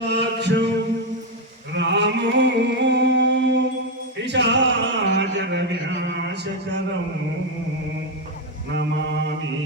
రాము నిశాచర వినాశకరం నమామి.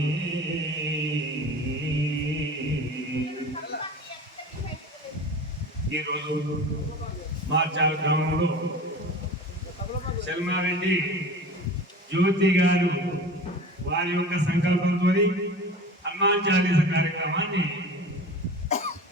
ఈరోజు మార్చాల గ్రామంలో శర్మారెడ్డి జ్యోతి గారు వారి యొక్క సంకల్పంతో హనుమాన్ చాలీస కార్యక్రమాన్ని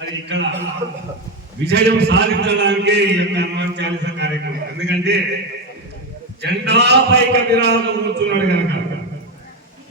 అది ఇక్కడ విజయం సాధించడానికే ఈ యొక్క హనుమాన్ చాలీస కార్యక్రమం. ఎందుకంటే జెండాపై కవిరాజు కూర్చున్నాడు కనుక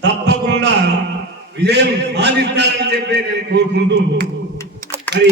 తప్పకుండా విజయం సాధించాలని చెప్పి నేను కోరుకుంటూ మరి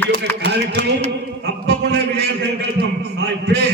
ఈ యొక్క కార్యక్రమం తప్పకుండా విజయ సంకల్పం ఇప్పుడే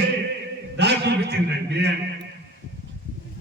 దారి చూపించిందండి విజయాన్ని.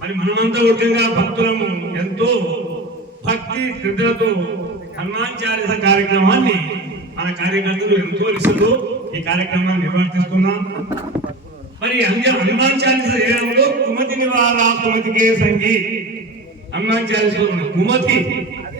మరి మనమంతా ముఖ్యంగా భక్తులము ఎంతో భక్తి శ్రద్ధలతో హనుమాన్ చాలీస కార్యక్రమాన్ని మన కార్యకర్తలు ఎంతో ఇష్టంతో ఈ కార్యక్రమాన్ని నిర్వర్తిస్తున్నాం. మరి హనుమాన్ చాలీస చేయడంలో కుమతి నివార కుమతికే సంగి హనుమాన్ చాలీస కుమతి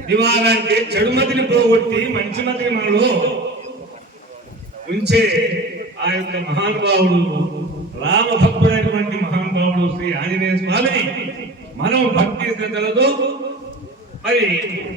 నివార అంటే చెడుమతిని పోగొట్టి మంచి మతిని మనలో ఉంచే ఆ యొక్క మహానుభావుడు రామ భక్తుడైనటువంటి మహానుభావుడు శ్రీ ఆంజనేయ స్వామిని మనం భక్తి శ్రద్ధలతో మరి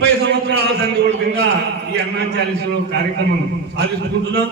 30 సంవత్సరాల సందర్భంగా ఈ హనుమాన్ చాలీసలో కార్యక్రమం సాధించుకుంటున్నాం.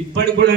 ఇప్పటి కూడా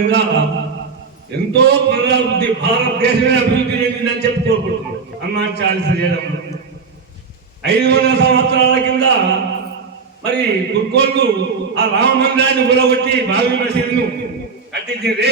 ఎంతో పునరావృద్ధి భారతదేశమే అభివృద్ధి చెందిందని చెప్పి కోరుకుంటున్నాం. హనుమాన్ చాలీస చేయడం 500 సంవత్సరాల కింద మరి తుర్కోళ్ళు ఆ రామ మందిరాన్ని ఊరగొట్టి బావి మసీదును కట్టించింది.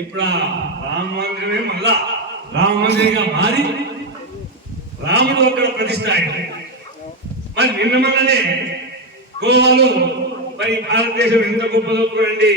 ఇప్పుడు ఆ రామ మందిరమే మళ్ళా రామ మందిరంగా మారి రాముడు అక్కడ ప్రతిష్ఠ అయ్యాడు. మరి నిన్న మొన్ననే గోవాలో మరి భారతదేశం ఎంత గొప్పదో చూడండి.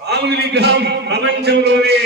రాముని విగ్రహం ప్రపంచంలోనే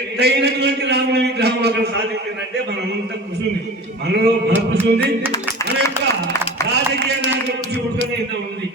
ఎత్తైనటువంటి రాముని విగ్రహం అక్కడ సాధించిందంటే మనంతా కృషి ఉంది, మనలో మన కృషి ఉంది, మన యొక్క రాజకీయ నాయకుల కృషి కూడా ఇంత ఉంది.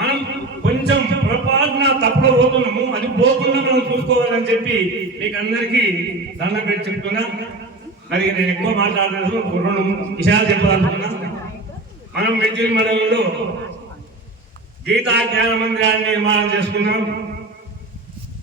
మనం కొంచెం పొరపాటున తప్పులో పోతున్నాము, అది పోకుండా మనం చూసుకోవాలని చెప్పి మీకు అందరికీ దండం పెట్టి చెప్తున్నా. మరి నేను ఎక్కువ మాట్లాడలేదు, 2 విషయాలు చెప్పాలనుకున్నా. మనం మెజ్జిలి మండలంలో గీతా జ్ఞాన మందిరాన్ని నిర్మాణం చేసుకున్నాం.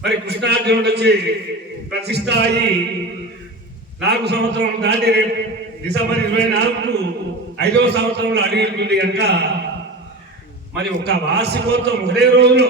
మరి కృష్ణార్జునుడు వచ్చి ప్రతిష్ట అయ్యి 4 సంవత్సరం దాటి రేపు డిసెంబర్ 24కు 5వ సంవత్సరంలో అడిగిస్తుంది కనుక మరి ఒక వార్షికోత్సవం ఒకే రోజులో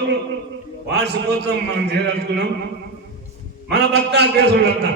వార్షికోత్సవం మనం చేయదలుచుకున్నాం. మన భక్త దేశంతా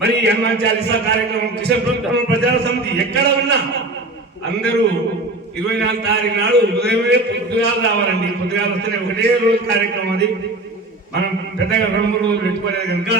మరి హనుమాన్ చాలీసా కార్యక్రమం కిషన్ ప్రచార సమితి ఎక్కడ ఉన్నా అందరూ 24 తారీఖు నాడు ఉదయమే పొద్దుగాలు రావాలండి. పొద్దుగాలు వస్తేనే ఒకటే రోజు కార్యక్రమం. అది మనం పెద్దగా 2-3 రోజులు పెట్టుకోలేదు కనుక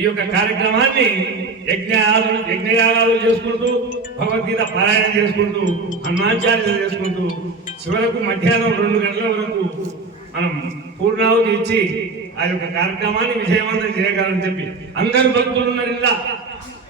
ఈ యొక్క కార్యక్రమాన్ని యజ్ఞయాగాలు చేసుకుంటూ భగవద్గీత పారాయణం చేసుకుంటూ హనుమాన్ చాలీస చేసుకుంటూ చివరకు మధ్యాహ్నం 2 గంటల వరకు మనం పూర్ణాహుతి ఇచ్చి ఆ యొక్క కార్యక్రమాన్ని విజయవంతం చేయగలని చెప్పి అందరు భక్తులు ఉన్నారు. ఇలా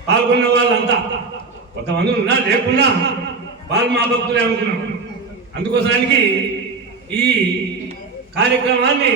పాల్గొన్న వాళ్ళంతా కొంతమంది ఉన్నా లేకున్నా వాళ్ళు మా భక్తులే అనుకున్నాం. అందుకోసానికి ఈ కార్యక్రమాన్ని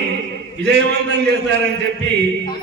విజయవంతం చేస్తారని చెప్పి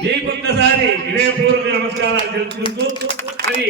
మీకొక్కసారి వినయపూర్వక నమస్కారాలు తెలుసుకుంటూ మరి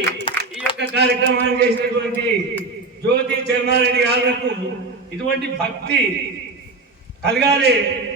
ఈ యొక్క కార్యక్రమాన్ని చేసినటువంటి జ్యోతి శర్మారెడ్డి గారులకు ఇటువంటి భక్తి కలగాలి,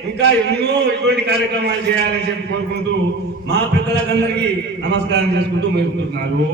ఇంకా ఎన్నో ఇటువంటి కార్యక్రమాలు చేయాలని చెప్పి కోరుకుంటూ మా పెద్దలందరికీ నమస్కారం చేసుకుంటూ మెరుగుతున్నారు.